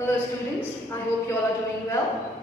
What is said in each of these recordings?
Hello students, I hope you all are doing well.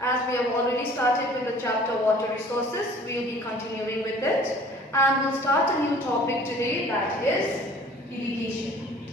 As we have already started with the chapter water resources, we will be continuing with it and we'll start a new topic today, that is irrigation.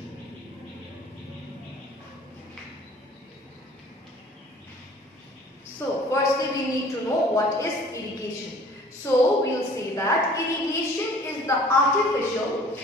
So firstly we need to know what is irrigation. So we'll say that irrigation is the artificial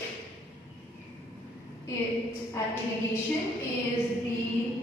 irrigation is the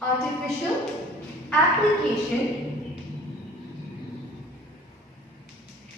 artificial application.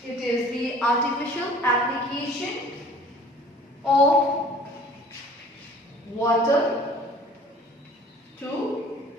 It is the artificial application of water to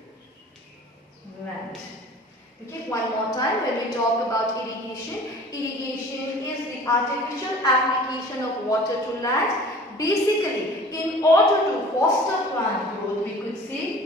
land. Okay, one more time. When we talk about irrigation, irrigation is the artificial application of water to land. Basically, in order to foster plant growth, we could say,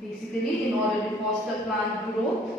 in order to foster plant growth,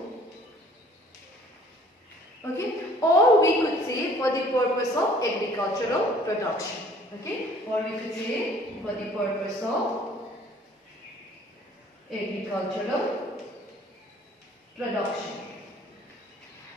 okay, or we could say for the purpose of agricultural production, okay, or we could say for the purpose of agricultural production.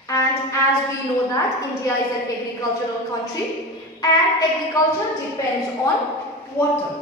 And as we know that India is an agricultural country and agriculture depends on water.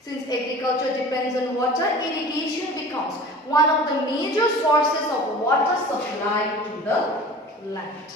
Since agriculture depends on water, irrigation becomes one of the major sources of water supply to the land.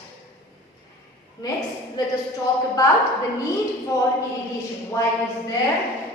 Next, let us talk about the need for irrigation. Why is there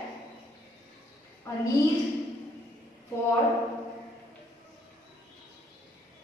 a need for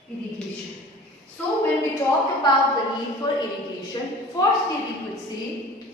irrigation? So when we talk about the need for irrigation, firstly we could say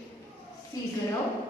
seasonal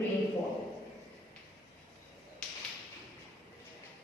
rainfall.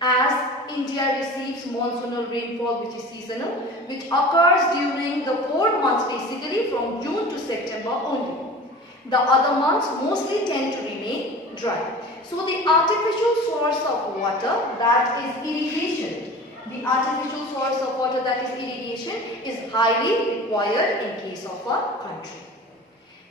As India receives monsoonal rainfall which is seasonal, which occurs during the 4 months, basically from June to September only. The other months mostly tend to remain dry. So the artificial source of water, that is irrigation, the artificial source of water, that is irrigation, is highly required in case of a country.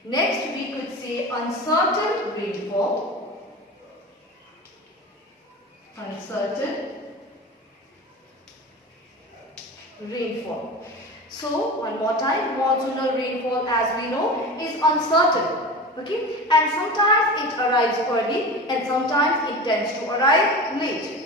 Next we could say uncertain rainfall. So one more time, monsoonal rainfall, as we know, is uncertain. Okay, and sometimes it arrives early and sometimes it tends to arrive late.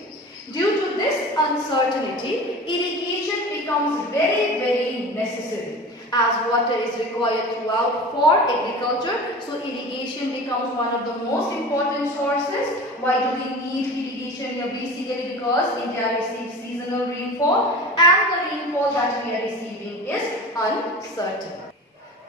Due to this uncertainty, irrigation becomes very necessary, as water is required throughout for agriculture. So irrigation becomes one of the most important sources. Why do we need irrigation here? Basically because India receives seasonal rainfall and the rainfall that we are receiving is uncertain.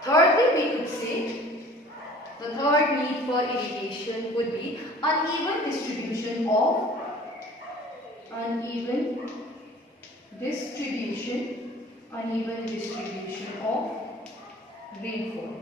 Thirdly, we could say the third need for irrigation would be uneven distribution of rainfall.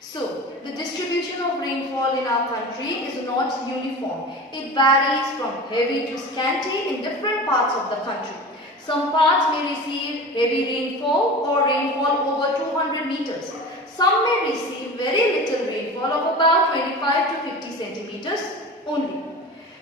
So, the distribution of rainfall in our country is not uniform. It varies from heavy to scanty in different parts of the country. Some parts may receive heavy rainfall or rainfall over 200 meters. Some may receive very little rainfall of about 25 to 50 centimeters only.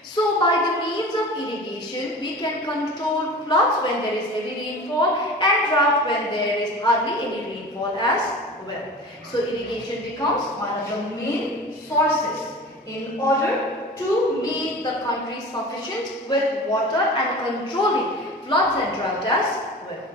So by the means of irrigation, we can control floods when there is heavy rainfall and drought when there is hardly any rainfall as well. So irrigation becomes one of the main sources in order to make the country sufficient with water and controlling floods and drought as well.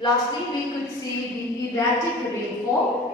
Lastly, we could see the erratic rainfall.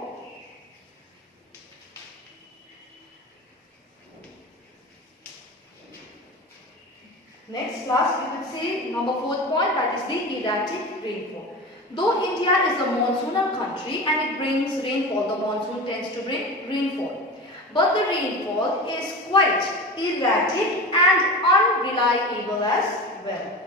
Next, last we could say number 4th point, that is the erratic rainfall. Though India is a monsoonal country and it brings rainfall, the monsoon tends to bring rainfall. But the rainfall is quite erratic and unreliable as well.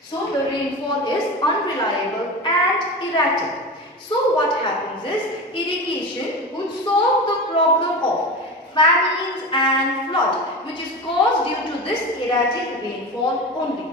So the rainfall is unreliable and erratic. So what happens is irrigation would solve the problem of famines and flood, which is caused due to this erratic rainfall only.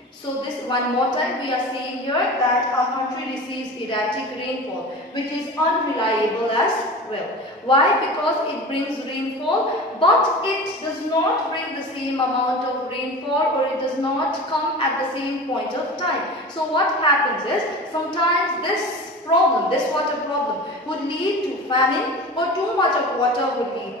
So this one more time we are saying here that our country receives erratic rainfall, which is unreliable as well. Why? Because it brings rainfall, but it does not bring the same amount of rainfall, or it does not come at the same point of time. So what happens is, sometimes this water problem would lead to famine, or too much of water would lead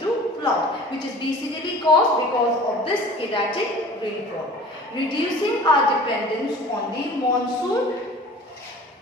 to flood, which is basically caused because of this erratic rainfall. Reducing our dependence on the monsoon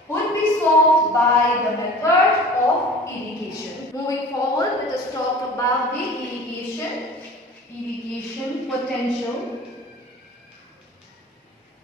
would be solved by the method of irrigation. Moving forward, let us talk about the irrigation potential.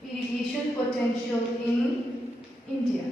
Irrigation potential in India.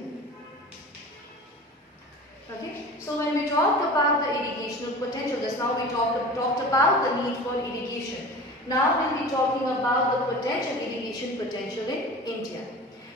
Okay, so when we talk about the irrigational potential, just now we talked about the need for irrigation. Now we'll be talking about the irrigation potential in India.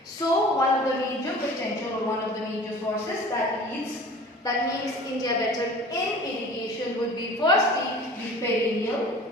So one of the major potential, or one of the major sources that makes India better in irrigation would be firstly the perennial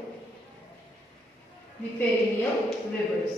rivers.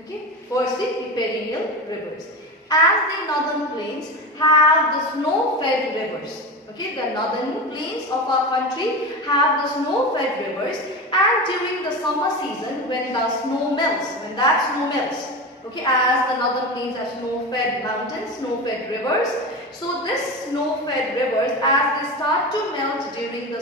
Okay, firstly the perennial rivers. As the northern plains have the snow-fed rivers, okay, the northern plains of our country have the snow-fed rivers, and during the summer season, when that snow melts, okay, as the northern plains have snow-fed mountains, snow-fed rivers, so this snow-fed rivers, as they start to melt during the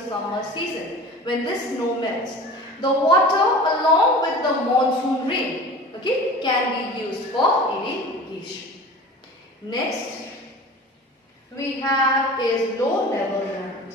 summer season, when this snow melts, the water along with the monsoon rain, okay, can be used for irrigation. Next we have is low level land.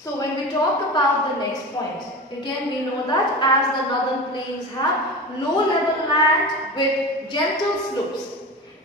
So when we talk about the next point, again we know that as the northern plains have low level land with gentle slopes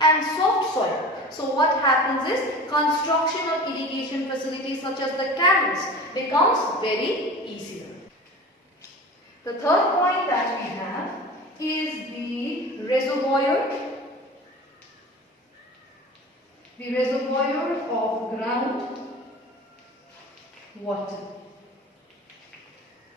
and soft soil. So what happens is, construction of irrigation facilities such as the canals becomes very easier. The third point that we have is the reservoir of ground water.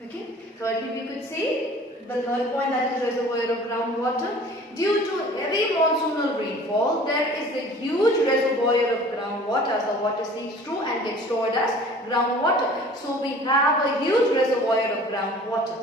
Okay, thirdly we could say the third point, that is reservoir of groundwater. Due to heavy monsoonal rainfall, there is a huge reservoir of groundwater as the water seeps through and gets stored as groundwater. So we have a huge reservoir of groundwater.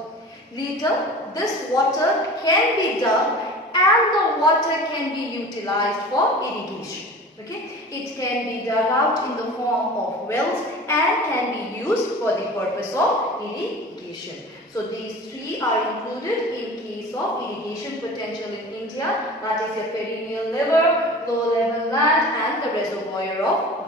Later, this water can be dug and the water can be utilized for irrigation. Okay, it can be dug out in the form of wells and can be used for the purpose of irrigation. So these three are included in case of irrigation potential in India, that is your perennial river, low level land and the reservoir of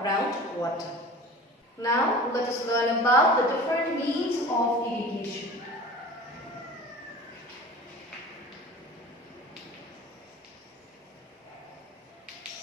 groundwater. Now let us learn about the different means of irrigation.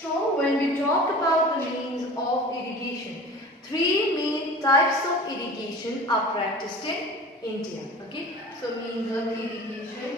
So when we talk about the means of irrigation, three main types of irrigation are practiced in India. Okay, so means of irrigation,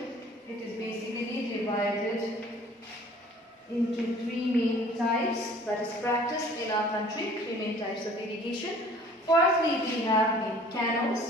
it is basically divided into three main types that is practiced in our country. Three main types of irrigation. Firstly, we have the canals.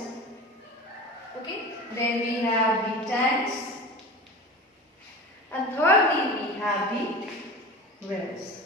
Okay, then we have the tanks, and thirdly we have the wells.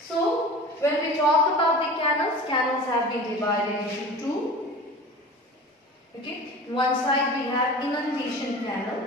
So when we talk about the canals have been divided into two. Okay, one side we have inundation canal,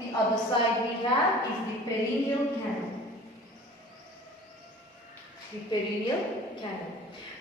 the other side we have is the perennial canal.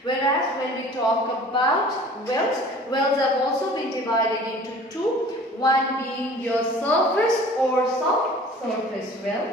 Whereas when we talk about wells have also been divided into two, one being your surface or subsurface well,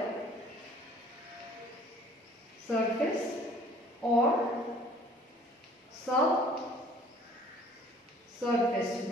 subsurface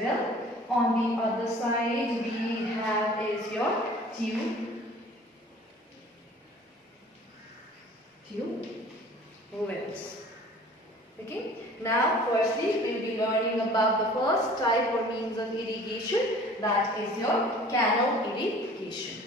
well. On the other side we have is your tube wells. Okay. Now, firstly, we will be learning about the first type or means of irrigation, that is your canal irrigation.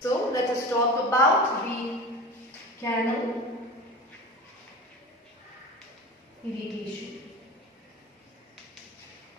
So, let us talk about the canal irrigation.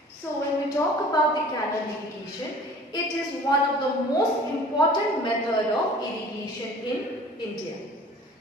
So, when we talk about the canal irrigation, it is one of the most important method of irrigation in India.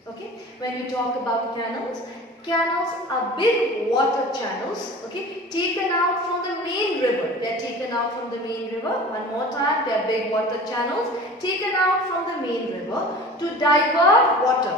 Okay, when we talk about canals, canals are big water channels, okay, taken out from the main river. They are taken out from the main river. One more time, they are big water channels taken out from the main river to divert water,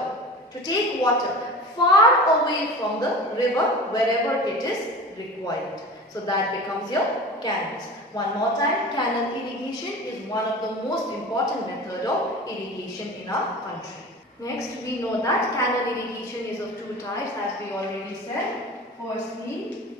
to take water far away from the river wherever it is required. So that becomes your canals. One more time, canal irrigation is one of the most important method of irrigation in our country. Next, we know that canal irrigation is of two types, as we already said. Firstly,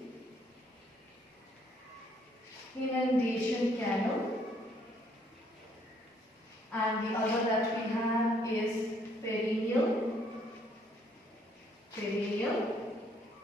inundation canal, and the other that we have is perennial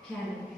canal.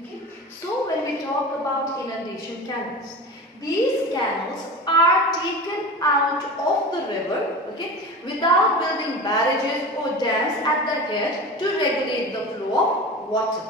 Okay. So when we talk about inundation canals, these canals are taken out of the river, okay, without building barrages or dams at the head to regulate the flow of water.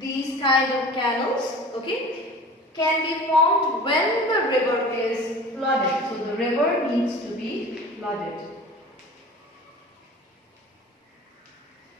These kind of canals, okay, can be formed when the river is flooded. So the river needs to be flooded.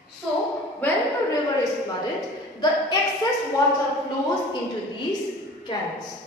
So when the river is flooded, the excess water flows into these canals.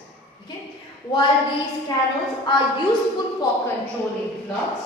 Okay. While these canals are useful for controlling floods,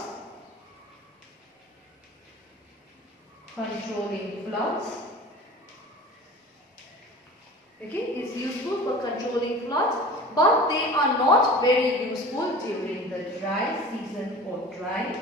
okay, it's useful for controlling floods, but they are not very useful during the dry season or dry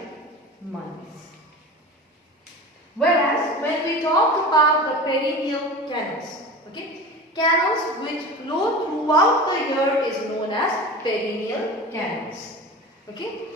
months. Whereas when we talk about the perennial canals, okay, canals which flow throughout the year is known as perennial canals. Okay,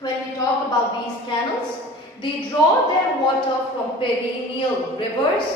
when we talk about these canals, they draw their water from perennial rivers.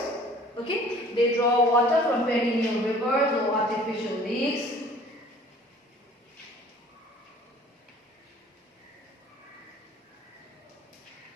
Okay, they draw water from perennial rivers or artificial lakes.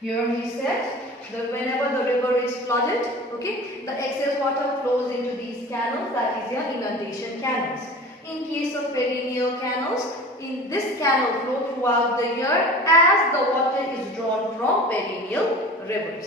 Here we said that whenever the river is flooded, okay, the excess water flows into these canals, that is your inundation canals. In case of perennial canals, in this canal flow throughout the year as the water is drawn from perennial rivers.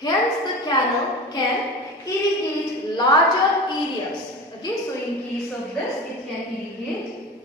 Hence the canal can irrigate larger areas. Okay, so in case of this, it can irrigate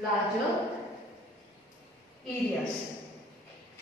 larger areas.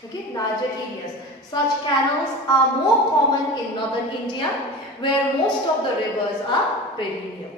Okay, larger areas. Such canals are more common in northern India, where most of the rivers are perennial.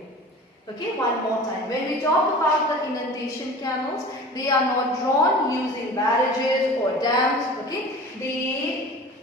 Okay, one more time. When we talk about the inundation canals, they are not drawn using barrages or dams. Okay,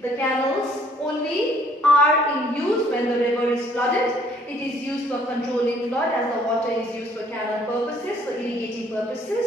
the canals only are in use when the river is flooded. It is used for controlling flood, as the water is used for canal purposes, for irrigating purposes.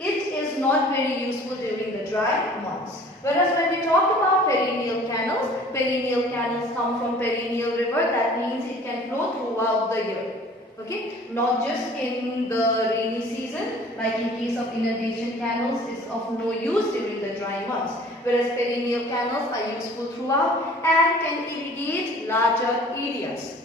It is not very useful during the dry months. Whereas when we talk about perennial canals come from perennial river. That means it can flow throughout the year. Okay, not just in the rainy season, like in case of inundation canals is of no use during the dry months. Whereas perennial canals are useful throughout and can irrigate larger areas.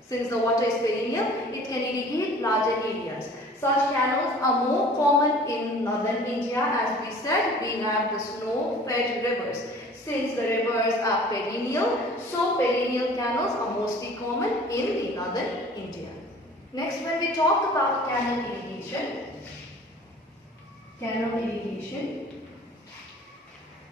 Since the water is perennial, it can irrigate larger areas. Such canals are more common in northern India. As we said, we have the snow-fed rivers. Since the rivers are perennial, so perennial canals are mostly common in the northern India. Next, when we talk about canal irrigation,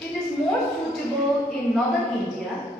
it is more suitable in northern India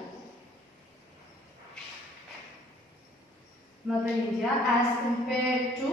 as compared to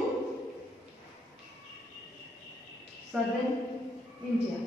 southern India.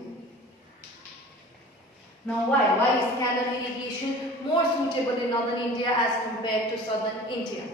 Now why? Why is canal irrigation more suitable in northern India as compared to southern India?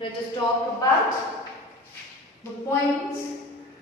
Let us talk about the points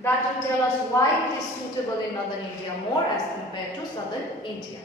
that will tell us why it is suitable in northern India more as compared to southern India.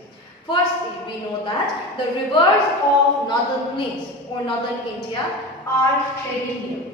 Firstly, we know that the rivers of northern plains or northern India are perennial.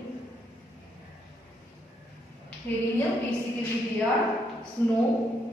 Perennial, basically they are snow-fed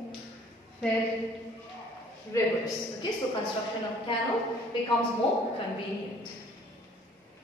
rivers. Okay, so construction of canal becomes more convenient.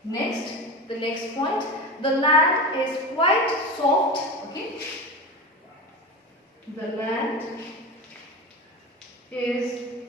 Next, the next point, the land is quite soft. Okay, the land is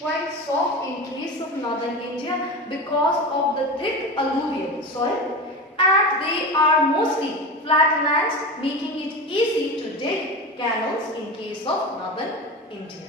quite soft in case of northern India because of the thick alluvial soil, and they are mostly flat lands, making it easy to dig canals in case of northern India.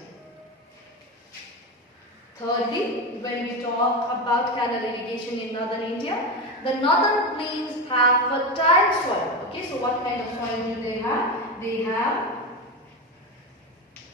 Thirdly, when we talk about canal irrigation in northern India, the northern plains have fertile soil. Okay, so what kind of soil do they have? They have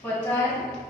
fertile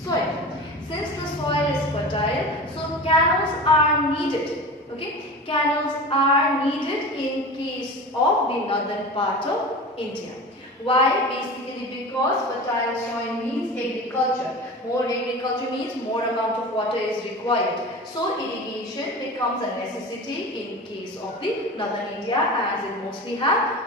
soil. Since the soil is fertile, so canals are needed. Okay, canals are needed in case of the northern part of India. Why? Basically because fertile soil means agriculture. More agriculture means more amount of water is required. So irrigation becomes a necessity in case of the northern India, as it mostly have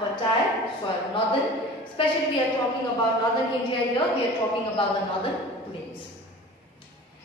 fertile soil. Northern, especially we are talking about northern India here, we are talking about the northern plains.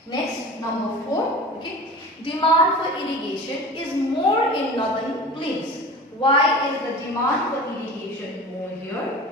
Next, number 4, okay, demand for irrigation is more in northern plains. Why is the demand for irrigation more here?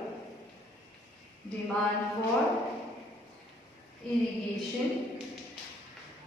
Demand for irrigation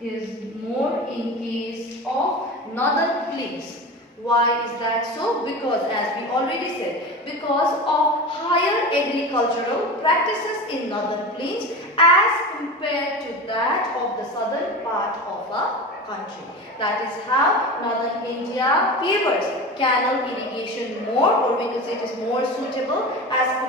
is more in case of northern plains. Why is that so? Because, as we already said, because of higher agricultural practices in northern plains as compared to that of the southern part of our country. That is how northern India favors canal irrigation more, or we could say it is more suitable as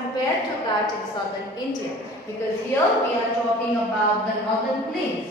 compared to that in southern India. Because here we are talking about the northern plains.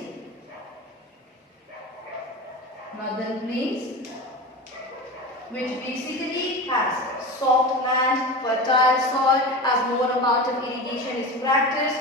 Northern plains, which basically has soft land, fertile soil, as more amount of irrigation is practiced,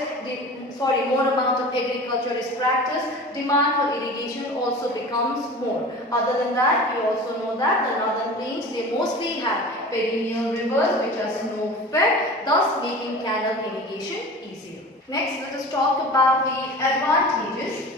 more amount of agriculture is practiced, demand for irrigation also becomes more. Other than that, we also know that the northern plains, they mostly have perennial rivers which are snow-fed, thus making canal irrigation easier. Next, let us talk about the advantages.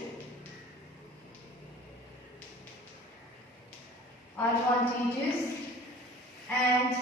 Advantages and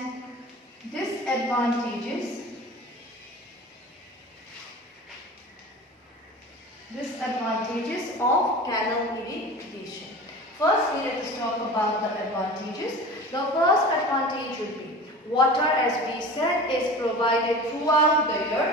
disadvantages of canal irrigation. Firstly, let us talk about the advantages. The first advantage would be water, as we said, is provided throughout the year.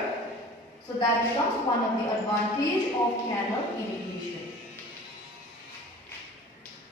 So that becomes one of the advantages of canal irrigation.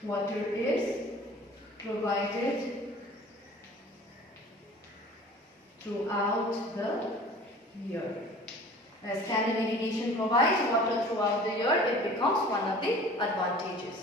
Water is provided throughout the year. As canal irrigation provides water throughout the year, it becomes one of the advantages.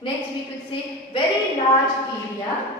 Next, we could say very large area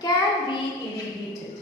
can be irrigated.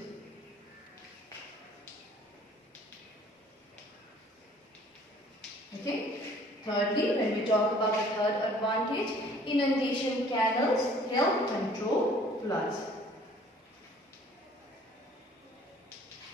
Okay. Thirdly, when we talk about the third advantage, inundation canals help control floods.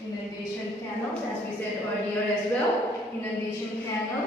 Inundation canals, as we said earlier as well, inundation canal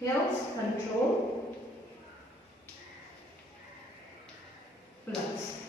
helps control floods.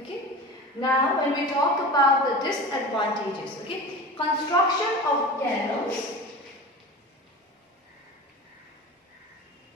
Okay. Now, when we talk about the disadvantages, okay, construction of canals.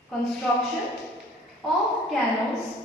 Construction of canals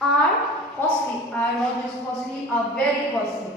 are costly, are not just costly, are very costly.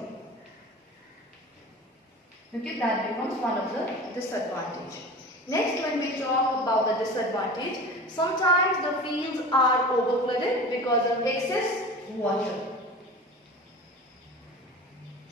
Okay, that becomes one of the disadvantages. Next, when we talk about the disadvantage, sometimes the fields are overflooded because of excess water.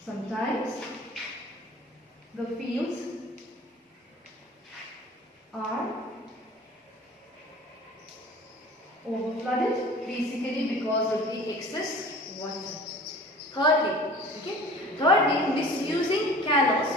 Sometimes the fields are overflooded basically because of the excess water. Thirdly, misusing canals,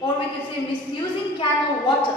or we could say misusing canal water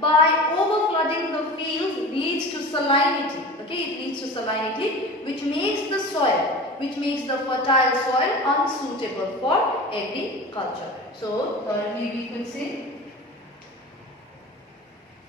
by overflooding the fields leads to salinity. It leads to salinity, which makes the fertile soil unsuitable for agriculture. So, thirdly, we could say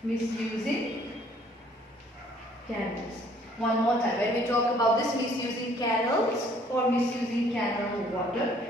misusing canals. One more time, when we talk about this misusing canals or misusing canal water.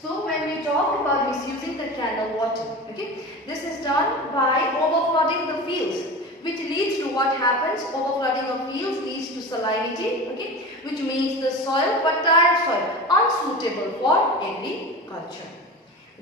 So when we talk about misusing the canal water, this is done by overflooding the fields, which leads to what happens? Overflooding of fields leads to salinity, which makes the fertile soil unsuitable for agriculture.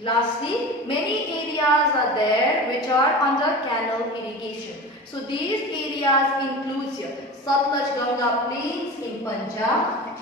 Lastly, many areas are there which are under canal irrigation. So these areas includes here Satluj Ganga plains in Punjab,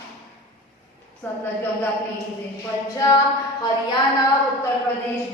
Haryana, Uttar Pradesh,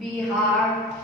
Bihar.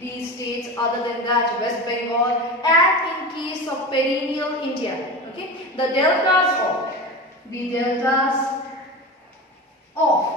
These states, other than that, West Bengal, and in case of perennial India, the deltas of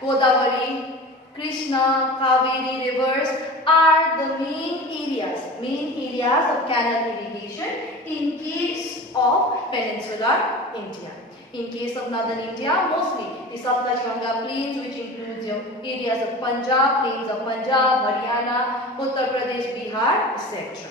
Godavari, Krishna, Kaveri rivers are the main areas of canal irrigation in case of peninsular India. In case of northern India, mostly the Satluj Ganga plains, which includes areas of Punjab, plains of Punjab, Haryana, Uttar Pradesh, Bihar, etc.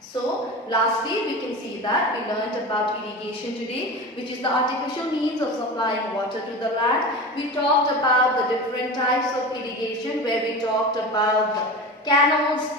So, lastly, we can see that we learnt about irrigation today, which is the artificial means of supplying water to the land. We talked about the different types of irrigation, where we talked about the canals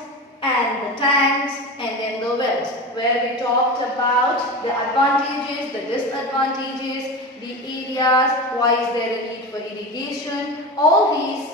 and the tanks and then the wells, where we talked about the advantages, the disadvantages, the areas, why is there a need for irrigation. All these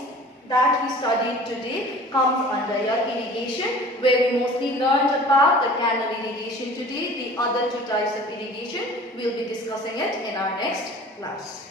that we studied today comes under your irrigation, where we mostly learned about the canal irrigation today. The other two types of irrigation, we'll be discussing it in our next class.